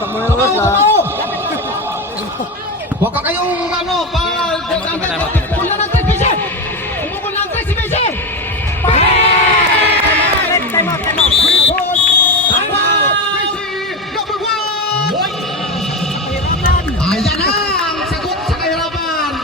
Tatak mo na yung oras ha. Huwag ka kayong ano, pukul na ng 3 Besi! Pumukul ng 3 si Besi! Time out. Time out! Besi! Number 1! Ayan na ang sagot sa kahirapan!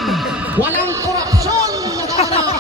Walang korupsyon! Nakaharap!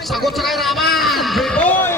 Sagot sa kahirapan! J-Boy!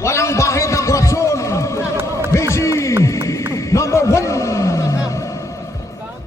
Walang bahid ng korupsyon! Besi! Number 1!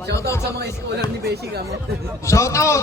Shoutout sa mga scholar ni Beshi Gamo. Shoutout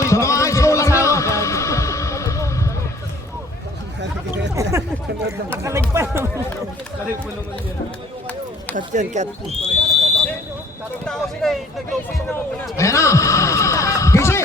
sa mga high schooler na! Kalig pa. Cut yan, cut. Ayan na! Besi!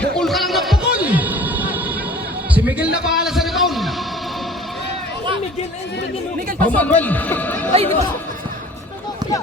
Pukul ka lang ng pukul! Si Miguel na bahala sa rebound! Miguel Oh, Manuel! Ay, di ba?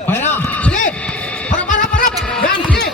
Ayan na! Sige! Harap! Yan, sige!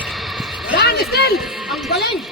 Yan, Estel! Ang galing!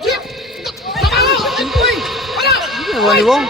Chip! Tama mo! Uy! Wala! Waliwong.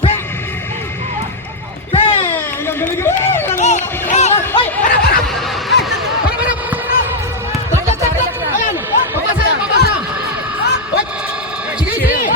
Bang! Bang! Ang galing! Uy! Harap! Tap! Ayan! Papasa! Uy! Sige!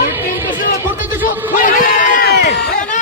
14 to shoot! Ayan na!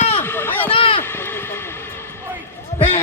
Bang!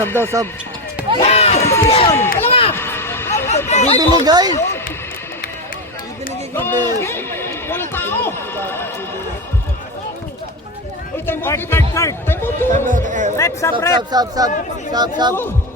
Sub daw, sub. Dalawa! Bibinigay. Bibinigay ko Beshi. Walang tao! Uy, time out! Card. Time out! Rep, sub.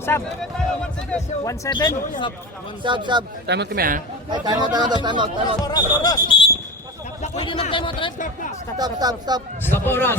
Sub. 1-7. Sub. Tama kami ha. Ay, time out. Stop. Stop oras.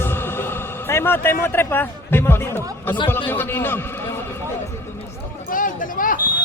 Time out, Rep ha. Time out dito. Ano pa lang yung kanina?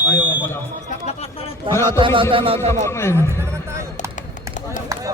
Ayaw wala. Time out.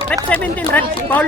Rep 17, Rep. Paul.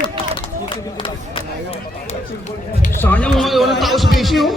Sayang walang tao sa Besi oh.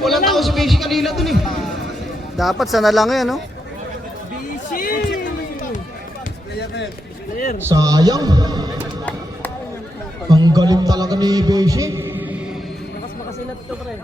Walang tao sa Besi kanina dun eh. Dapat sana lang yan, no? Sayang. Ang galing talaga ni Besi. Makasinat ito, pre.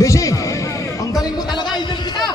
Besi, ang galing mo talaga. Idol kita.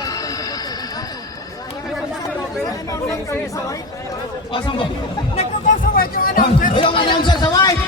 Asan ba? Nagkakasa white yung announcer. Yung announcer sa white.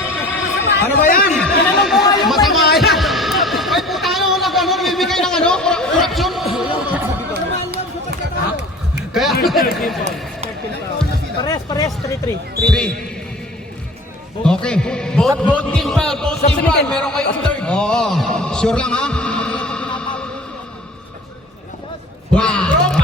Ano ba yan? Masama yan. Ay puta ano, ano, bibigay ng ano? Corruption? Kaya? Pares, 3-3. 3. Okay. Both team foul. Meron kayo third. Oo. Sure lang ha? Wow!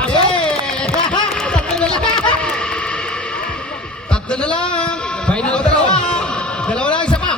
Yeah! Tatlo na lang! Final Dalawa! Dalawa lang, isa pa!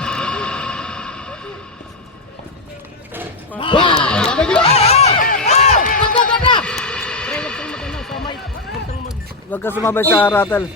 Wow! Lamig yun! Tatlo! Huwag ka sumabay sa rattle.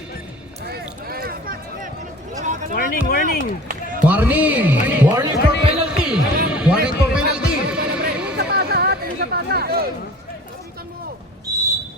Warning. Warning! Warning for penalty. Warning for penalty!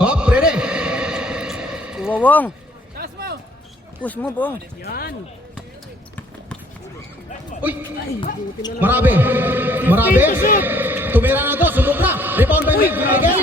Hop, ready! Uwawong. Push mo, Bong. Uy! Marabe! Tumira na to, sumubra! Rebound by Miguel!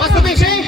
Pass to Besi!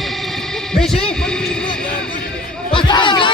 Pass to Miguel!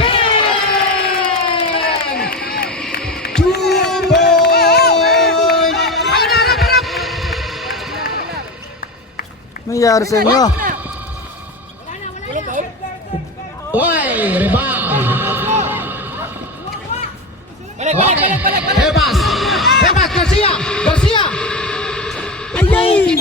Bang! 2 point! Ayun na, harap! Nangyari sa inyo? Oy! Rebound! Okay. Hebas! Garcia! Ay!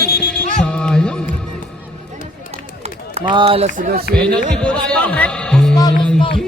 Sayang! Malas si Garcia. Penalty po tayo. Penalty!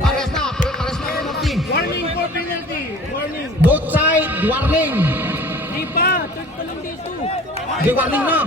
Pares na penalty! Warning for penalty. Both side, warning! Di pa, third pa lang dito. Di warning na!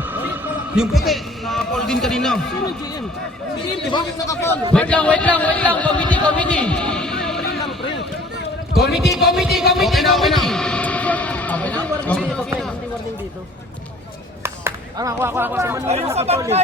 Yung puti, na-fall din kanina. Diba? Wait lang. Committee. Okay na. Warning dito. Ako. Si Manuel nakapol eh.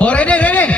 Oh, ready!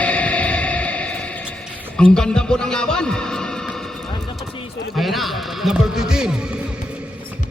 Ang ganda po ng laban. Dapat si Sullivan. Ayan na, number 13.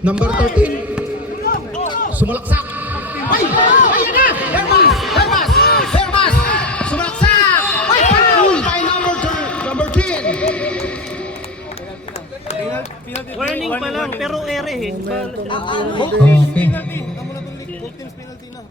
Number 13. Sumalaksak. Ay! Ayan na! Hermas! Hermas! Hermas! Sumalaksak! Ay! Foul by number 10. Warning pa lang, pero ere eh. Okay.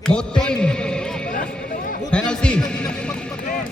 Both team. Penalty.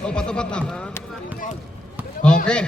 Oh, patapat na. Okay.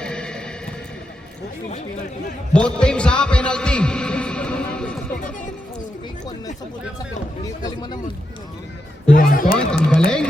Both teams ha, penalty. 1 point, ang galing.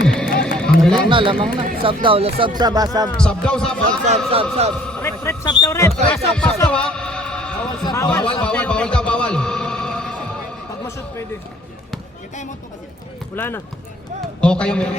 Ang galing. Lamang na. Sub daw. Sub. Sub daw, sub ha. Sub. Rep, sub daw, rep. Pasok, pasok ha. Bawal daw, bawal. Pag mashoot, pwede. Wala na. O, kayo meron.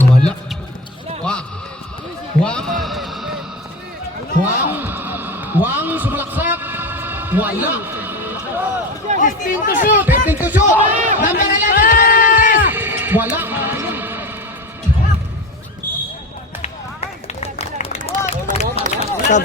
Wala. Wang, sumalaksak. Wala. 15 to shoot! 15 to shoot. Number 11. Wala. Sub.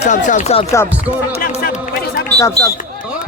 Score. Lang, sub. Pwede sub. Sub. Oh.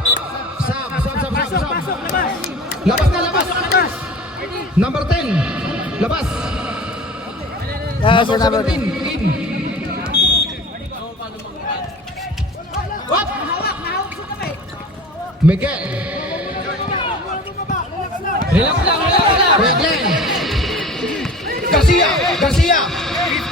Sub. Pasok, labas. Labas na, labas. Number 10. Labas. Yes, Number number 17. In. Up. Miguel. Relax lang. Kuya Glenn. Garcia.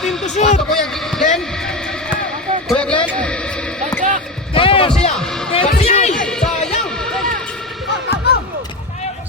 15 to shoot! Pato Kuya Glenn. Kuya Glenn. Pato Garcia.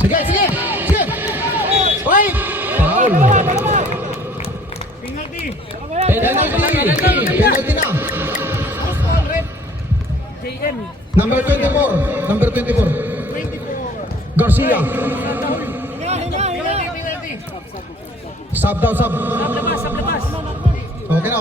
Sayang. Sige. Oy. Foul. Penalty! Penalty na. JM. Number 24. Garcia. Penalty! Sub daw, sub. Sub labas. Okay na.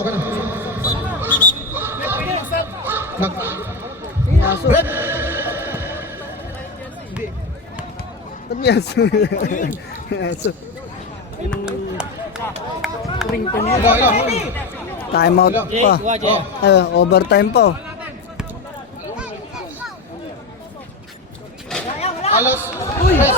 Yaso. Red. Yaso. Yaso. Ringtone Ito. Time out pa. Overtime pa. Alos. Press.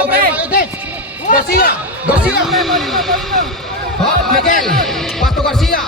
Okay, Garcia. Miguel. Pato Garcia.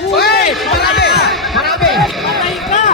Uy! Marami! Patay ka!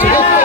Sige.